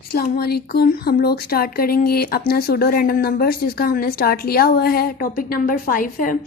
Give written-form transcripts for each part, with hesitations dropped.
अस्सलाम वालेकुम। हम लोग स्टार्ट करेंगे अपना सूडो रैंडम नंबर्स, जिसका हमने स्टार्ट लिया हुआ है। टॉपिक नंबर 5 है,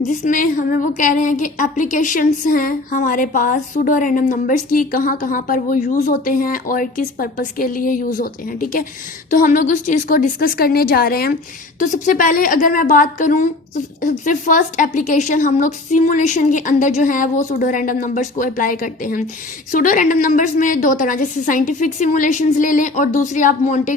जिसमें हमें वो कह रहे हैं कि एप्लीकेशंस हैं हमारे पास सूडो रैंडम नंबर्स की, कहाँ कहाँ पर वो यूज़ होते हैं और किस पर्पस के लिए यूज़ होते हैं। ठीक है, तो हम लोग उस चीज़ को डिस्कस करने जा रहे हैं। तो सबसे पहले अगर मैं बात करूँ, सबसे फर्स्ट एप्लीकेशन हम लोग सिमुलेशन के अंदर जो है वो सूडो रैंडम नंबर्स को अप्लाई करते हैं। सूडो रैंडम नंबर्स में दो तरह, जैसे साइंटिफिक सिमुलेशंस ले लें और दूसरी आप मोंटे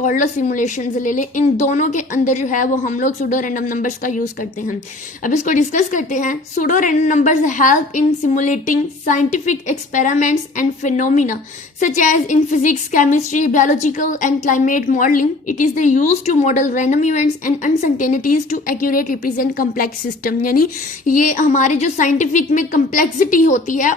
कार्लो सिमुलेशंस ले लें। इन दोनों के अंदर जो है वो हम लोग सूडो रैंडम नंबर्स का यूज़ करते हैं। अब इसको डिस्कस करते हैं। Pseudo random numbers help in simulating scientific experiments and phenomena such as in physics, chemistry, biological and climate modeling. It is the use to model random events and uncertainties to accurate represent complex system। यानी ये हमारे जो scientific में complexity होती है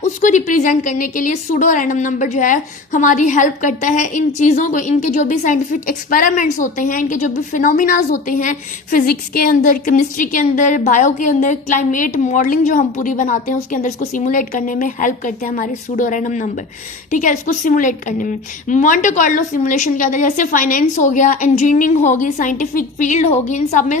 उसको represent करने के लिए सूडो रैंडम नंबर जो है हमारी हेल्प करता है। इन चीज़ों को, इनके जो भी साइंटिफिक एक्सपेरिमेंट्स होते हैं, इनके जो भी फिनोमिनाज होते हैं फिजिक्स के अंदर, केमिस्ट्री के अंदर, बायो के अंदर, क्लाइमेट मॉडलिंग जो हम पूरी बनाते हैं उसके अंदर इसको सिमुलेट करने में हेल्प करते हैं हमारे सूडो रैंडम नंबर। ठीक है, इसको सिमुलेट करने में। मोंटे कार्लो सिमुलेशन के अंदर जैसे फाइनेंस हो गया, इंजीनियरिंग होगी, साइंटिफिक फील्ड होगी, इन सब में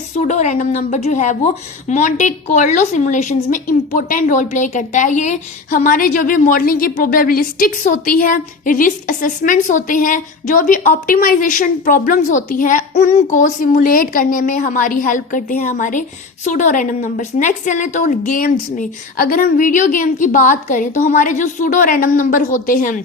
सूडो रैंडम नंबर जो है वो मोंटे कार्लो सिमुलेशंस में इंपॉर्टेंट रोल प्ले करता है। ये हमारे जो भी मॉडलिंग की प्रोबेबिलिस्टिक्स होती है, रिस्क असेसमेंट्स होते हैं, जो भी ऑप्टिमाइजेशन प्रॉब्लम्स होती है, उनको सिमुलेट करने में हमारी हेल्प करते हैं हमारे सूडो रैंडम नंबर्स। नेक्स्ट चले तो गेम्स में, अगर हम वीडियो गेम की बात करें तो हमारे जो सूडो रैंडम नंबर होते हैं,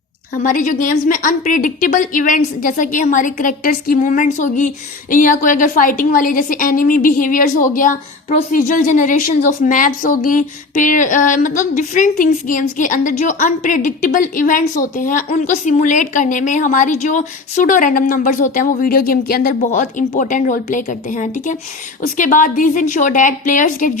हमारे जो गेम्स में अनप्रेडिक्टेबल इवेंट्स, जैसा कि हमारे करेक्टर्स की मूवमेंट्स होगी, या कोई अगर फाइटिंग वाली जैसे एनिमी बिहेवियर्स हो गया, प्रोसीजरल जनरेशंस ऑफ मैप्स होगी, फिर मतलब डिफरेंट थिंग्स गेम्स के अंदर जो अनप्रेडिक्टेबल इवेंट्स होते हैं उनको सिमुलेट करने में हमारी जो सूडो रैंडम नंबर्स होते हैं वो वीडियो गेम के अंदर बहुत इंपॉर्टेंट रोल प्ले करते हैं। ठीक है, उसके बाद this ensure that players get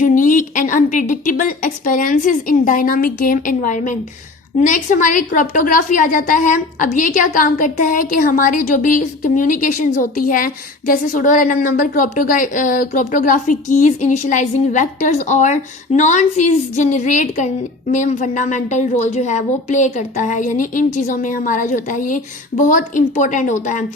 unique and unpredictable experiences in dynamic game environment. Next हमारी क्रिप्टोग्राफी आ जाता है। अब ये क्या काम करता है कि हमारी जो भी कम्युनिकेशंस होती है, जैसे pseudo random number cryptography keys, initialising vectors और नॉन सीज जनरेट करने में फंडामेंटल रोल जो है वो प्ले करता है। यानी इन चीज़ों में हमारा जो होता है ये बहुत इंपॉर्टेंट होता है।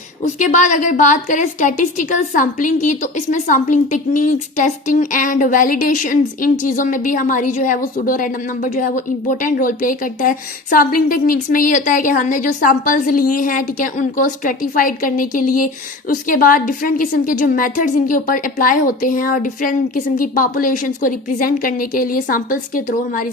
उसके बाद अगर बात करें स्टैटिस्टिकल सैम्पलिंग की, तो इसमें sampling techniques, testing and validations, इन चीज़ों में भी हमारी जो है वो सूडो रैंडम नंबर जो है वो इंपॉर्टेंट रोल प्ले करता है। सैम्पलिंग टेक्निक्स में ये होता है कि हमने जो सैंपल्स लिए हैं, ठीक है, उनको स्ट्रेटिफाइड करने के लिए, उसके बाद डिफरेंट किस्म के जो मेथड्स इनके ऊपर अप्लाई होते हैं और डिफरेंट किस्म की पॉपुलेशंस को रिप्रेजेंट करने के लिए सैंपल्स के थ्रू हमारी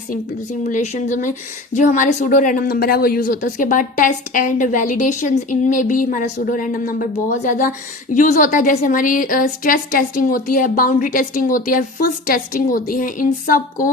सिमुलेशंस में जो हमारे सूडो रैंडम नंबर है वो यूज़ होता है। उसके बाद टेस्ट एंड वैलिडेशंस, इनमें भी हमारा सूडो रैंडम नंबर बहुत ज़्यादा यूज़ होता है। जैसे हमारी स्ट्रेस टेस्टिंग होती है, बाउंड्री टेस्टिंग होती है, फुस टेस्टिंग होती है, इन सब को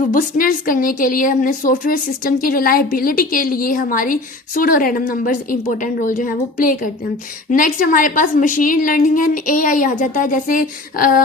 रोबस्टनेस करने के लिए हमने सॉफ्टवेयर सिस्टम की रिलायबिलिटी के लिए हमारी pseudo random numbers important role जो है वो प्ले करते हैं। नेक्स्ट हमारे पास मशीन लर्निंग एंड एआई आ जाता है। जैसे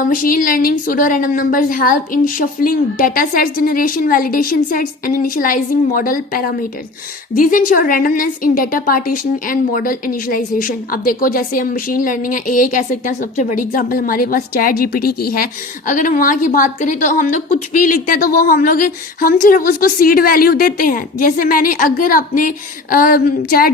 machine learning pseudo random numbers help in shuffling data sets, generation validation sets and initialising model parameters. This ensure randomness in data partitioning and model initialisation. अब देखो, जैसे हम मशीन लर्निंग है, AI कह सकते हैं, सबसे बड़ी एग्जांपल हमारे पास चैट जीपीटी की है। अगर हम वहाँ की बात करें तो हम लोग कुछ भी लिखते हैं तो वो हम सिर्फ उसको सीड वैल्यू देते हैं। जैसे मैंने अगर अपने चैट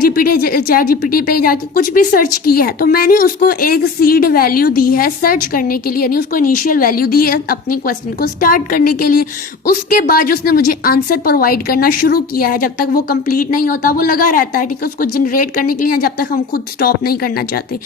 जीपीटी पे जाके कुछ भी सर्च किया है तो मैंने उसको एक सीड वैल्यू दी है सर्च करने के लिए, यानी उसको इनिशियल वैल्यू दी है अपनी क्वेश्चन को स्टार्ट करने के लिए। उसके बाद जो उसने मुझे आंसर प्रोवाइड करना शुरू किया है, जब तक वो कंप्लीट नहीं होता वो लगा रहता है, ठीक है, उसको जनरेट करने के लिए, जब तक हम खुद स्टॉप नहीं करना चाहते।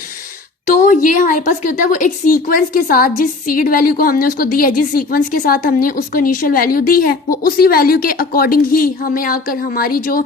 तो ये हमारे पास क्या होता है, वो एक सीक्वेंस के साथ, जिस सीड वैल्यू को हमने उसको दी है, जिस सीक्वेंस के साथ हमने उसको इनिशियल वैल्यू दी है, वो उसी वैल्यू के अकॉर्डिंग ही हमें आकर हमारी जो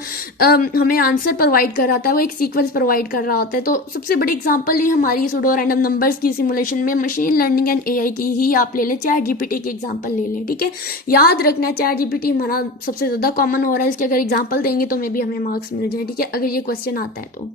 हमें आंसर प्रोवाइड कर रहा था वो एक सीक्वेंस प्रोवाइड कर रहा होता है। तो सबसे बड़ी एग्जांपल ही हमारी सूडो रैंडम नंबर्स की सिमुलेशन में मशीन लर्निंग एंड एआई की ही आप ले लें, चैट जीपीटी की एग्जाम्पल ले लें। ठीक है, याद रखना चैट जीपीटी हमारा सबसे ज़्यादा कॉमन हो रहा है, इसके अगर एग्जाम्पल देंगे तो मे भी हमें मार्क्स मिल जाए। ठीक है, अगर ये क्वेश्चन आता है तो।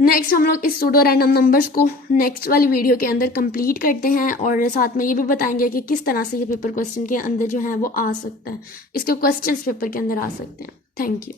नेक्स्ट हम लोग इस सूडो रैंडम नंबर्स को नेक्स्ट वाली वीडियो के अंदर कंप्लीट करते हैं और साथ में ये भी बताएंगे कि किस तरह से ये पेपर क्वेश्चन के अंदर जो है वो आ सकता है, इसके क्वेश्चंस पेपर के अंदर आ सकते हैं। Thank you.